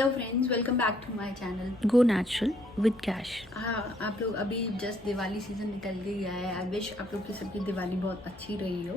Hello friends, welcome back to my channel. Go natural with cash. हाँ, आप लोग अभी जस्ट दिवाली सीज़न निकल गया है। आई विश आप लोग की सबकी दिवाली बहुत अच्छी रही हो।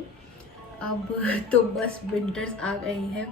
अब तो बस विंटर्स आ गई है।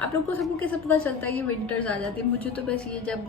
आप लोग को सबको कैसे पता चलता है कि विंटर्स आ जाती है? मुझे तो बस ये जब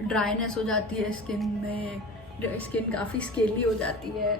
ड्राइनेस हो जाती है स्किन में, स्किन काफ़ी स्केली हो जाती है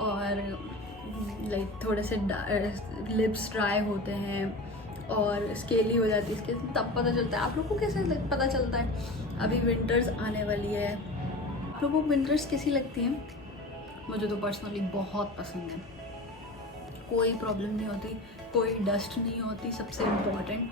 और लाइक थोड़े से लिप्स ड्राई होते हैं और स्केली हो जाती है स्किन, तब पता चलता है। आप लोग को कैसे पता चलता है? अभी विंटर्स आने वाली है। आप लोगों को विंटर्स कैसी लगती हैं? मुझे तो पर्सनली बहुत पसंद है। कोई प्रॉब्लम नहीं होती, कोई डस्ट नहीं होती, सबसे इम्पॉर्टेंट।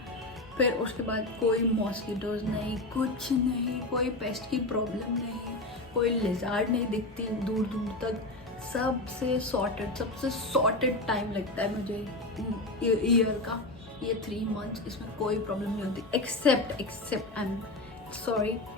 फिर उसके बाद कोई मॉस्किटोज नहीं, कुछ नहीं, कोई पेस्ट की प्रॉब्लम नहीं, कोई लिजार्ड नहीं दिखती दूर दूर तक। सबसे सॉर्टेड टाइम लगता है मुझे ईयर का। ये 3 मंथ्स, इसमें कोई प्रॉब्लम नहीं होती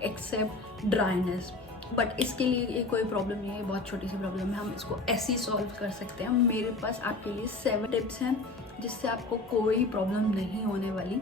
एक्सेप्ट ड्राइनेस। बट इसके लिए ये कोई प्रॉब्लम नहीं है, बहुत छोटी सी प्रॉब्लम है। हम इसको ऐसे ही सॉल्व कर सकते हैं। मेरे पास आपके लिए 7 टिप्स हैं जिससे आपको कोई प्रॉब्लम नहीं होने वाली।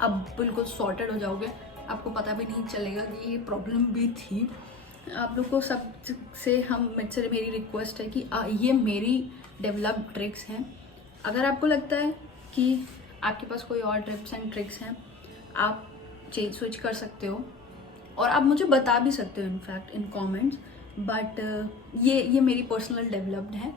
अब बिल्कुल सॉर्टेड हो जाओगे, आपको पता भी नहीं चलेगा कि ये प्रॉब्लम भी थी। आप लोग को सबसे मुझसे मेरी रिक्वेस्ट है कि ये मेरी डेवलप्ड ट्रिक्स हैं। अगर आपको लगता है कि आपके पास कोई और टिप्स एंड ट्रिक्स हैं, आप स्विच कर सकते हो और आप मुझे बता भी सकते हो इनफैक्ट इन कमेंट्स। बट ये मेरी पर्सनल डेवलप्ड है।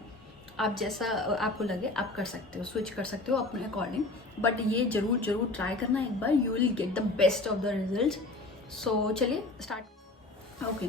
आप जैसा आपको लगे आप कर सकते हो, स्विच कर सकते हो अपने अकॉर्डिंग। बट ये जरूर ट्राई करना एक बार, you will get the best of the result. So चलिए स्टार्ट। ओके,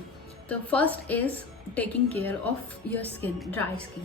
तो first is taking care of your skin, dry skin.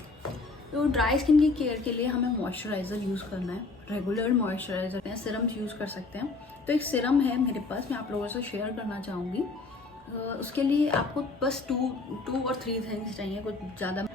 तो ड्राई स्किन की केयर के लिए हमें मॉइस्चराइज़र यूज़ करना है, रेगुलर मॉइस्चराइज़र या सिरम्स यूज़ कर सकते हैं। तो एक सिरम है मेरे पास, मैं आप लोगों से शेयर करना चाहूँगी। उसके लिए आपको बस टू और 3 थिंग्स चाहिए, कुछ ज़्यादा।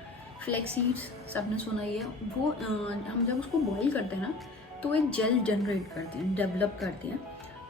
फ्लैक्स सीड्स सबने सुना ही है, वो हम जब उसको बॉईल करते हैं ना तो एक जेल जनरेट करती हैं, डेवलप करती हैं।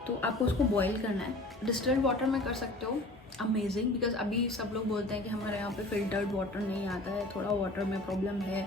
तो आपको उसको बॉईल करना है। डिस्टिल्ड वाटर में कर सकते हो, अमेजिंग। बिकॉज अभी सब लोग बोलते हैं कि हमारे यहाँ पे फिल्टर्ड वाटर नहीं आता है, थोड़ा वाटर में प्रॉब्लम है,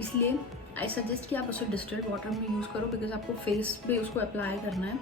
इसलिए आई सजेस्ट कि आप उसे डिस्टिल्ड वाटर में यूज़ करो। बिकॉज आपको फेस पे उसको अप्लाई करना है।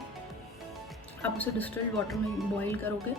आप उसे डिस्टिल्ड वाटर में बॉईल करोगे,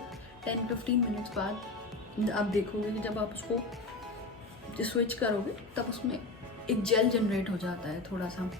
10-15 मिनट्स बाद आप देखोगे कि जब आप उसको स्विच करोगे तब उसमें एक जेल जनरेट हो जाता है थोड़ा सा।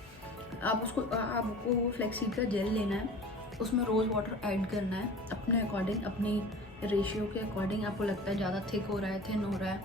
आपको फ्लैक्सीड का जेल लेना है, उसमें रोज़ वाटर ऐड करना है अपने अकॉर्डिंग, अपनी रेशियो के अकॉर्डिंग। आपको लगता है ज़्यादा थिक हो रहा है, थिन हो रहा है,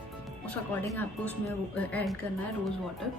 उस अकॉर्डिंग आपको उसमें ऐड करना है रोज़ वाटर।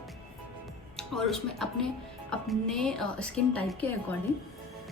और उसमें अपने स्किन टाइप के अकॉर्डिंग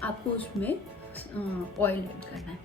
आपको उसमें ऑयल ऐड करना है।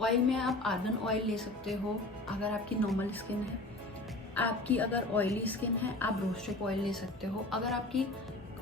ऑयल में आप आर्गन ऑयल ले सकते हो अगर आपकी नॉर्मल स्किन है। आपकी अगर ऑयली स्किन है आप रोस्टेड ऑयल ले सकते हो। अगर आपकी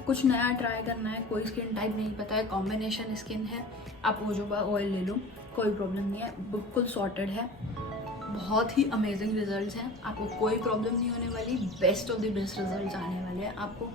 कुछ नया ट्राई करना है, कोई स्किन टाइप नहीं पता है, कॉम्बिनेशन स्किन है, आप जोजोबा ऑयल ले लो, कोई प्रॉब्लम नहीं है, बिल्कुल सॉर्टेड है। बहुत ही अमेजिंग रिजल्ट्स हैं, आपको कोई प्रॉब्लम नहीं होने वाली। Best of the best results आने वाले हैं। आपको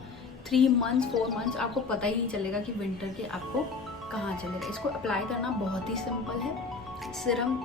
3 मंथ्स 4 मंथ्स आपको पता ही नहीं चलेगा कि विंटर के आपको कहाँ चलेगा। इसको अप्लाई करना बहुत ही सिंपल है। सिरम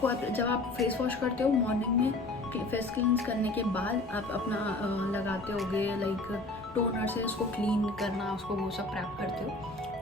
को जब आप फेस वॉश करते हो मॉर्निंग में, फेस क्लीन्स करने के बाद आप अपना लगाते होगे, लाइक टोनर से उसको क्लीन करना, उसको वो सब प्रैप करते हो।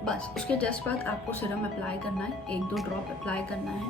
बस उसके जस्ट बाद आपको सिरम अप्लाई करना है, 1-2 ड्रॉप अप्लाई करना है।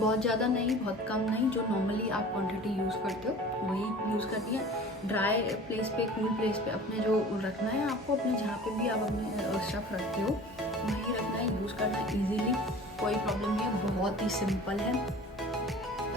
बहुत ज़्यादा नहीं, बहुत कम नहीं, जो नॉर्मली आप क्वांटिटी यूज़ करते हो वही यूज़ करनी है। ड्राई प्लेस पे, कूल प्लेस पे अपने जो रखना है आपको, अपने जहाँ पे भी आप अपने स्टफ रखते हो वहीं रखना है, यूज़ करना है ईजीली, कोई प्रॉब्लम नहीं है, बहुत ही सिंपल है,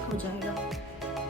हो जाएगा।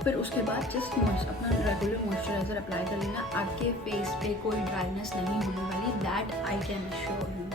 फिर उसके बाद जस्ट अपना रेगुलर मॉइस्चराइज़र अप्लाई कर लेना। आपके फेस पे कोई ड्राइनेस नहीं होने वाली, that I can assure you,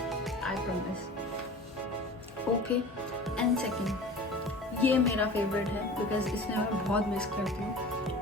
I promise. Okay, and second, ये मेरा फेवरेट है बिकॉज इसने मैं बहुत मिस करती हूँ,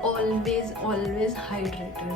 ऑलवेज हाइड्रेटेड।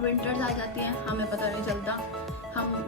विंटर्स आ जाती हैं, हमें पता नहीं चलता, हम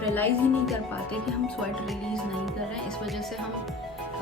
रियलाइज़ ही नहीं कर पाते कि हम स्वेट रिलीज़ नहीं कर रहे हैं। इस वजह से हम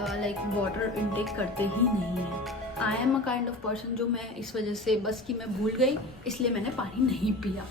लाइक वाटर इनटेक करते ही नहीं हैं। I am a kind of person जो मैं इस वजह से बस कि मैं भूल गई इसलिए मैंने पानी नहीं पिया।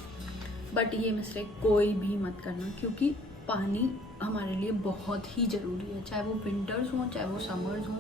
बट ये मिस्टेक कोई भी मत करना, क्योंकि पानी हमारे लिए बहुत ही ज़रूरी है। चाहे वो विंटर्स हों चाहे वो समर्स हों,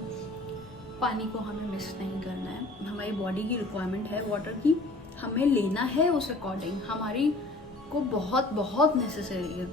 पानी को हमें मिस नहीं करना है। हमारी बॉडी की रिक्वायरमेंट है वाटर की, हमें लेना है उस अकॉर्डिंग, हमारी को बहुत नेसेसरी है।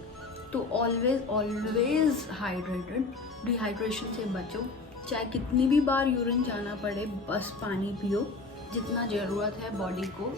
तो ऑलवेज हाइड्रेटेड, डिहाइड्रेशन से बचो। चाहे कितनी भी बार यूरिन जाना पड़े, बस पानी पियो जितना ज़रूरत है बॉडी को।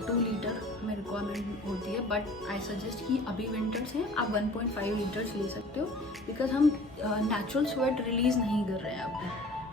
2 लीटर हमें रिक्वायरमेंट होती है, बट आई सजेस्ट कि अभी विंटर्स हैं, आप 1.5 लीटर्स ले सकते हो, बिकॉज हम नेचुरल स्वेट रिलीज़ नहीं कर रहे हैं अभी,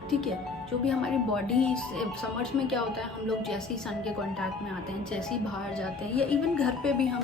ठीक है। जो भी हमारी बॉडी, समर्स में क्या होता है, हम लोग जैसे ही सन के कांटेक्ट में आते हैं, जैसे ही बाहर जाते हैं, या इवन घर पे भी हम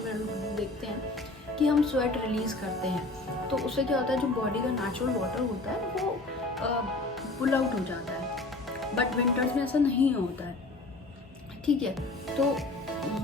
देखते हैं कि हम स्वेट रिलीज़ करते हैं, तो उससे क्या होता है, जो बॉडी का नेचुरल वाटर होता है वो पुल आउट हो जाता है। बट विंटर्स में ऐसा नहीं होता है, ठीक है। तो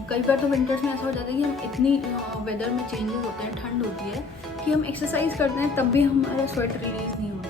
कई बार तो विंटर्स में ऐसा हो जाता है कि हम इतनी वेदर में चेंजेस होते हैं, ठंड होती है, कि हम एक्सरसाइज करते हैं तब भी हमारा स्वेट रिलीज़ नहीं होता।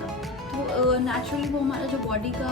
तो नेचुरली वो हमारा जो बॉडी का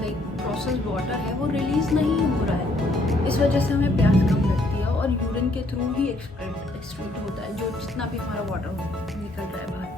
लाइक प्रोसेस वाटर है वो रिलीज़ नहीं हो रहा है, इस वजह से हमें प्यास कम लगती है और यूरिन के थ्रू ही एक्सक्रीट होता है, जो जितना भी हमारा वाटर निकल रहा है बाहर।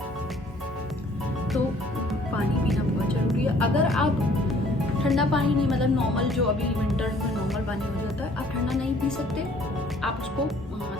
तो पानी पीना बहुत ज़रूरी है। अगर आप ठंडा पानी नहीं, मतलब नॉर्मल जो अभी विंटर में नॉर्मल पानी हो जाता है, आप ठंडा नहीं पी सकते, आप उसको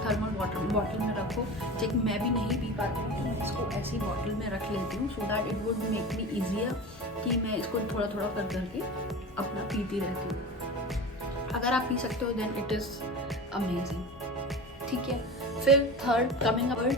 थर्मल वाटर बॉटल में रखो। जैसे मैं भी नहीं पी पाती हूँ, मैं इसको ऐसी बॉटल में रख लेती हूँ, so that it would make me easier कि मैं इसको थोड़ा थोड़ा कर करके अपना पीती रहती हूँ। अगर आप पी सकते हो देन इट इज़ अमेजिंग, ठीक है। फिर third coming award,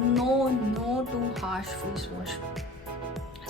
no to harsh face wash.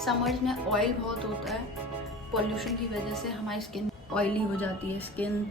Summers में ऑयल बहुत होता है, पॉल्यूशन की वजह से हमारी स्किन ऑयली हो जाती है, स्किन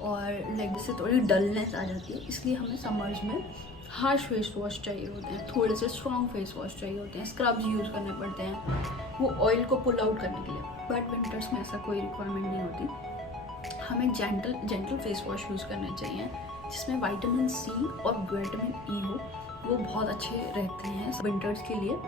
और लाइक से थोड़ी डलनेस आ जाती है, इसलिए हमें समर्स में हार्श फेस वॉश चाहिए होते हैं, थोड़े से स्ट्रॉन्ग फेस वॉश चाहिए होते हैं, स्क्रब्स यूज़ करने पड़ते हैं वो ऑयल को पुल आउट करने के लिए। बट विंटर्स में ऐसा कोई रिक्वायरमेंट नहीं होती, हमें जेंटल फेस वॉश यूज़ करने चाहिए जिसमें विटामिन सी और विटामिन ई हो, वो बहुत अच्छे रहते हैं विंटर्स के लिए।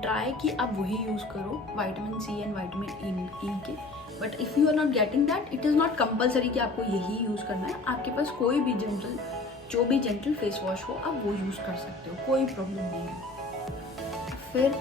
ट्राई कि आप वही यूज़ करो, vitamin C and vitamin E के। But if you are not getting that, it is not compulsory कि आपको यही यूज़ करना है। आपके पास कोई भी जेंटल फेस वॉश हो, आप वो यूज़ कर सकते हो, कोई प्रॉब्लम नहीं है। फिर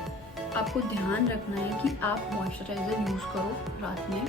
आपको ध्यान रखना है कि आप मॉइस्चराइज़र यूज़ करो रात में,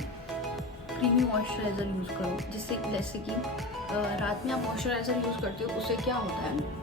क्रीमी मॉइस्चराइज़र यूज़ करो, जैसे कि रात में आप मॉइस्चराइज़र यूज़ करते हो, उससे क्या होता है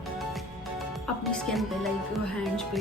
अपनी स्किन पे, लाइक हैंड्स पे,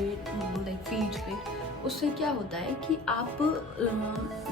लाइक फीट्स पे, उससे क्या होता है कि आप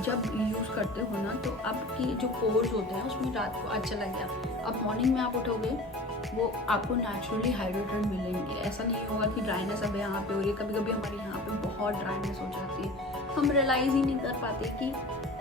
जब यूज़ करते हो ना, तो आपके जो पोर्स होते हैं उसमें रात को अच्छा लगेगा। अब मॉर्निंग में आप उठोगे, वो आपको नेचुरली हाइड्रेटेड मिलेंगे, ऐसा नहीं होगा कि ड्राइनेस अब यहाँ पे हो रही है। कभी कभी हमारे यहाँ पे बहुत ड्राइनेस हो जाती है, हम रियलाइज़ ही नहीं कर पाते कि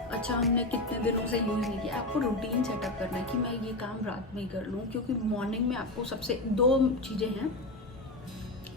अच्छा हमने कितने दिनों से यूज़ नहीं किया। आपको रूटीन सेटअप करना है कि मैं ये काम रात में ही कर लूँ, क्योंकि मॉर्निंग में आपको सबसे 2 चीज़ें हैं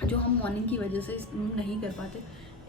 जो हम मॉर्निंग की वजह से नहीं कर पाते।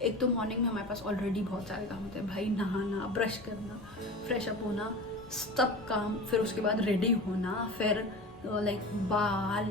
एक तो मॉर्निंग में हमारे पास ऑलरेडी बहुत सारे काम होते हैं, भाई नहाना, ब्रश करना, फ्रेश अप होना, सब काम, फिर उसके बाद रेडी होना, फिर लाइक बाल,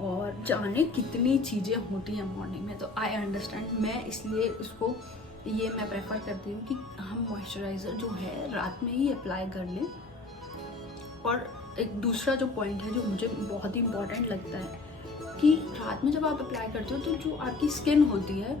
और जाने कितनी चीज़ें होती हैं मॉर्निंग में। तो आई अंडरस्टैंड, मैं इसलिए इसको मैं प्रेफर करती हूँ कि हम मॉइस्चराइज़र जो है रात में ही अप्लाई कर लें। और एक दूसरा जो पॉइंट है जो मुझे बहुत ही इम्पॉर्टेंट लगता है कि रात में जब आप अप्लाई करते हो, तो जो आपकी स्किन होती है,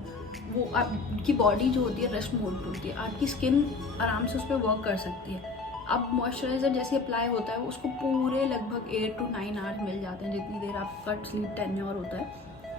वो आपकी बॉडी जो होती है रेस्ट मोड पे होती है, आपकी स्किन आराम से उस पर वर्क कर सकती है। अब मॉइस्चराइज़र जैसे अप्लाई होता है, उसको पूरे लगभग 8 to 9 आवर्स मिल जाते हैं, जितनी देर आपका स्लीप टेन्योर होता है,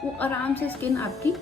वो आराम से स्किन आपकी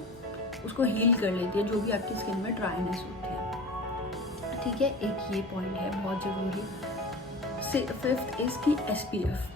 उसको हील कर लेती है, जो भी आपकी स्किन में ड्राइनेस होती है, ठीक है। एक ये पॉइंट है बहुत ज़रूरी। 5th इज़ की SPF।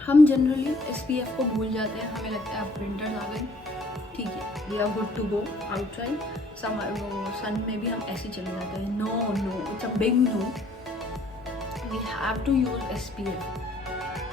हम जनरली SPF को भूल जाते हैं, हमें लगता है अब विंटर्स आ गए, ठीक है, we are good to go outside, sun में भी हम ऐसे चले जाते हैं। No, it's a big no, we have to use SPF।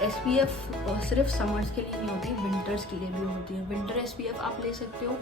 SPF सिर्फ समर्स के लिए नहीं होती, विंटर्स के लिए भी होती है। विंटर SPF आप ले सकते हो,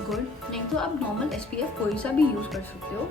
गुड, नहीं तो आप नॉर्मल SPF कोई सा भी यूज़ कर सकते हो,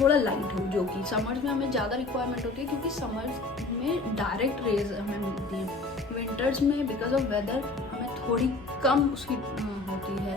थोड़ा लाइट हो, जो कि समर्स में हमें ज़्यादा रिक्वायरमेंट होती है, क्योंकि समर्स में डायरेक्ट रेज हमें मिलती हैं। विंटर्स में बिकॉज ऑफ वेदर हमें थोड़ी कम उसकी होती है,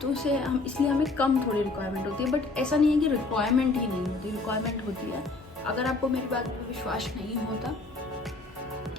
तो उसे हम इसलिए हमें कम थोड़ी रिक्वायरमेंट होती है। बट ऐसा नहीं है कि रिक्वायरमेंट ही नहीं होती, रिक्वायरमेंट होती है। अगर आपको मेरी बात पर विश्वास नहीं होता,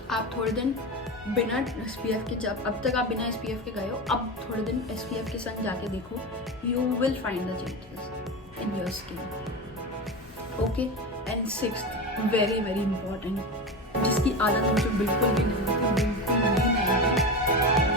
आप थोड़े दिन बिना SPF के, जब अब तक आप बिना SPF के गए हो, अब थोड़े दिन SPF के संग जाके देखो, you will find the changes in your skin, okay. And 6th very very important, जिसकी आदत मुझे बिल्कुल भी नहीं थी,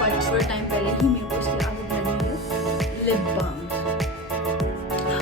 बट थोड़े टाइम पहले ही मेरे को इसकी आदत लगी है लिप बाम।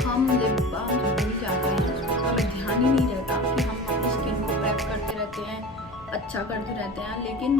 हम लिप बाम भूल जाते हैं, हमें ध्यान ही नहीं रहता कि हम अपनी स्किन को प्रेप करते रहते हैं, अच्छा करते रहते हैं, लेकिन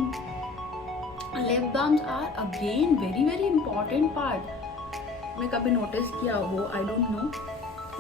lip balms are again very very important part. मैं कभी नोटिस किया वो आई डोंट नो,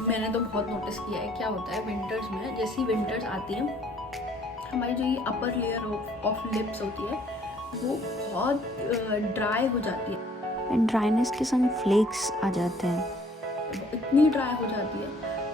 मैंने तो बहुत नोटिस किया है। क्या होता है विंटर्स में, जैसी विंटर्स आती हैं हमारी जो ये अपर लेयर ऑफ लिप्स होती है वो बहुत ड्राई हो जाती है। एंड ड्राइनेस के संग फ्लेक्स आ जाते हैं। वो इतनी ड्राई हो जाती है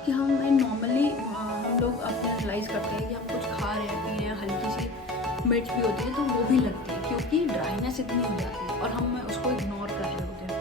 कि हमें नॉर्मली हम लोग अपने रियलाइज़ करते हैं कि हम कुछ खा रहे हैं, पी रहे हैं, हल्की सी मिर्च भी होती है तो वो भी लगती है, क्योंकि ड्राइनेस इतनी हो जाती है और हम उसको इग्नोर कर रहे होते हैं।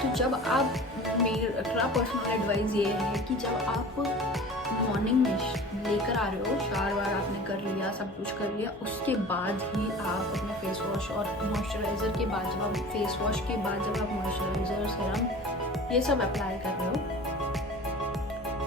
तो जब आप, मेरा पर्सनल एडवाइस ये है कि जब आप मॉर्निंग में लेकर आ रहे हो, शावर वार आपने कर लिया, सब कुछ कर लिया, उसके बाद ही आप अपने फेस वॉश और मॉइस्चराइज़र के बाद, जब आप फेस वॉश के बाद जब आप मॉइस्चराइज़र सीरम ये सब अप्लाई कर रहे हो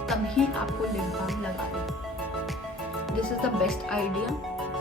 तभी आपको लिप बाम लगाना। This is the best idea.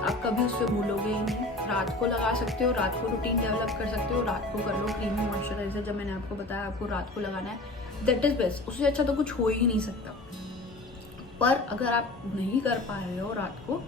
आप कभी उससे भूलोगे ही नहीं। रात को लगा सकते हो, रात को रूटीन डेवलप कर सकते हो, रात को कर लो क्रीमी मॉइस्चराइज़र, जब मैंने आपको बताया आपको रात को लगाना है, दैट इज़ बेस्ट। उससे अच्छा तो कुछ हो ही नहीं सकता। पर अगर आप नहीं कर पा रहे हो रात को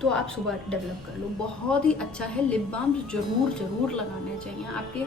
तो आप सुबह डेवलप कर लो, बहुत ही अच्छा है। लिप बाम ज़रूर लगाने चाहिए। आपके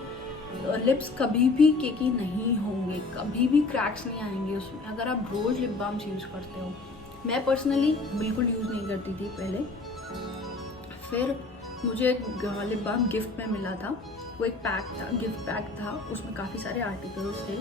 लिप्स कभी भी केकी नहीं होंगे, कभी भी क्रैक्स नहीं आएंगे उसमें, अगर आप रोज़ लिप बाम्स यूज़ करते हो। मैं पर्सनली बिल्कुल यूज़ नहीं करती थी पहले, फिर मुझे लिप बाम गिफ्ट में मिला था। वो एक पैक था, गिफ्ट पैक था, उसमें काफ़ी सारे आर्टिकल्स थे।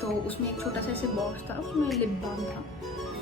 तो उसमें एक छोटा सा ऐसे बॉक्स था, उसमें लिप बाम था।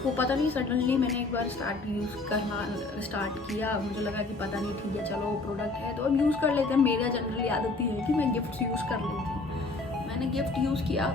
वो पता नहीं सडनली मैंने एक बार यूज़ करना स्टार्ट किया, मुझे लगा कि पता नहीं ठीक है चलो प्रोडक्ट है तो अब यूज़ कर लेते हैं। मेरा जनरली आदत ही है कि मैं गिफ्ट यूज़ कर लेती। मैंने गिफ्ट यूज़ किया,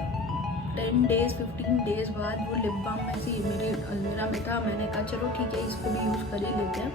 10 डेज़ 15 डेज़ बाद वो लिप बाम में से मेरे अलमीरा में था। मैंने कहा चलो ठीक है इसको भी यूज़ कर ही लेते हैं।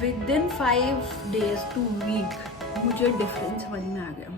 विदिन 5 days to week मुझे डिफरेंस समझ में आ गया।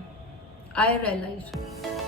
आई रियलाइज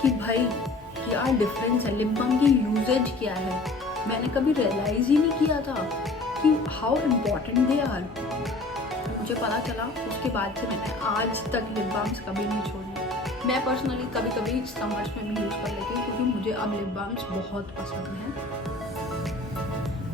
कि भाई क्या डिफरेंस है, लिप बाम की यूजेज क्या है। मैंने कभी रियलाइज ही नहीं किया था कि हाउ इम्पोर्टेंट दे आर। मुझे पता चला, उसके बाद से मैंने आज तक लिप बाम्स कभी नहीं छोड़े। मैं पर्सनली कभी कभी समर्स में भी यूज़ कर लेती हूँ क्योंकि मुझे अब लिप बाम्स बहुत पसंद हैं।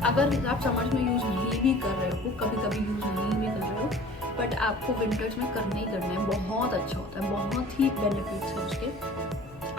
अगर आप समर्स में यूज़ नहीं भी कर रहे हो, कभी कभी यूज़ नहीं भी कर रहे हो, बट आपको विंटर्स में करना ही करना है। बहुत अच्छा होता है, बहुत ही बेनिफिट्स हैं उसके।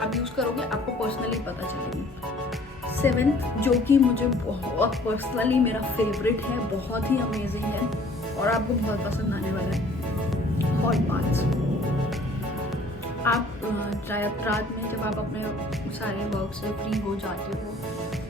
आप यूज़ करोगे आपको पर्सनली पता चलेगी। 7th जो कि मुझे बहुत पर्सनली मेरा फेवरेट है, बहुत ही अमेजिंग है और आपको बहुत पसंद आने वाला है, हॉट बाथ्स। आप रात में जब आप अपने सारे वर्क से फ्री हो जाते हो,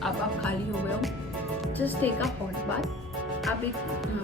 आप खाली हो गए हो, just take a hot bath. आप एक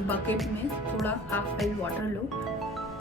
बकेट में थोड़ा हाफ फिल्ड वाटर लो,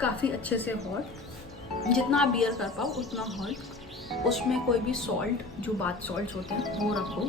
काफ़ी अच्छे से हॉट, जितना आप बियर कर पाओ उतना हॉट। उसमें कोई भी सॉल्ट, जो बाथ सॉल्ट्स होते हैं वो रखो।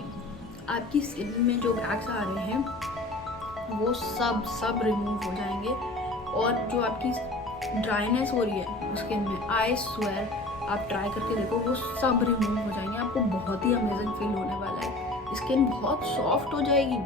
आपकी स्किन में जो बैग्स आ रहे हैं वो सब रिमूव हो जाएंगे और जो आपकी ड्राइनेस हो रही है स्किन में, आई स्वेयर आप ट्राई करके देखो, वो सब रिमूव हो जाएंगे। आपको बहुत ही अमेजिंग फील होने वाला है, स्किन बहुत सॉफ्ट हो जाएगी।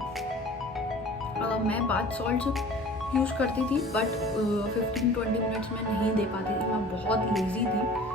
मैं बाथ सॉल्ट यूज़ करती थी बट 15-20 मिनट्स में नहीं दे पाती थी, मैं बहुत लेज़ी थी।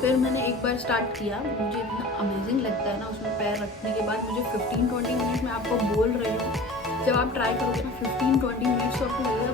फिर मैंने एक बार स्टार्ट किया, मुझे इतना अमेजिंग लगता है ना उसमें पैर रखने के बाद। मुझे 15-20 मिनट में आपको बोल रही हूँ, जब आप ट्राई करोगे ना 15-20 मिनट्स तो आपको लगेगा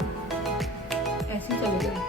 ऐसे ही चलेगा।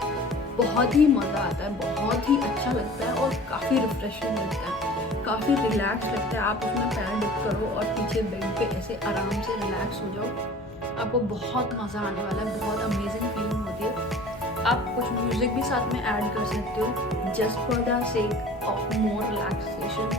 बहुत ही मज़ा आता है, बहुत ही अच्छा लगता है और काफ़ी रिफ्रेशिंग लगता है, काफ़ी रिलैक्स लगता है। आप उसमें पैर डिप करो और पीछे बेड पे ऐसे आराम से रिलैक्स हो जाओ, आपको बहुत मज़ा आने वाला है, बहुत अमेजिंग फीलिंग होती है। आप कुछ म्यूज़िक भी साथ में ऐड कर सकते हो, just for the sake of more relaxation,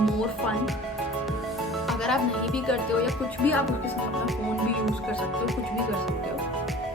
more fun. अगर आप नहीं भी करते हो या कुछ भी, आप उसके साथ अपना फ़ोन भी यूज़ कर सकते हो, कुछ भी कर सकते हो,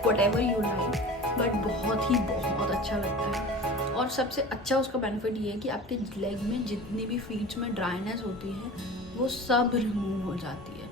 व्हाटएवर यू लाइक, बट बहुत अच्छा लगता है। और सबसे अच्छा उसका बेनिफिट ये है कि आपके लेग में जितनी भी फीट्स में ड्राइनेस होती है वो सब रिमूव हो जाती है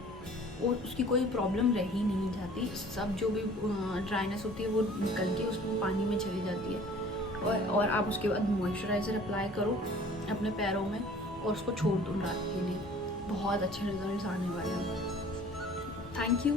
और उसकी कोई प्रॉब्लम रह ही नहीं जाती। सब जो भी ड्राइनेस होती है वो निकल के उसमें पानी में चली जाती है। और आप उसके बाद मॉइस्चराइज़र अप्लाई करो अपने पैरों में और उसको छोड़ दो रात के लिए, बहुत अच्छे रिजल्ट्स आने वाले हैं। थैंक यू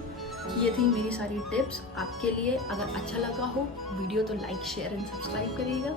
ये थी मेरी सारी टिप्स आपके लिए। अगर अच्छा लगा हो वीडियो तो लाइक शेयर एंड सब्सक्राइब करिएगा।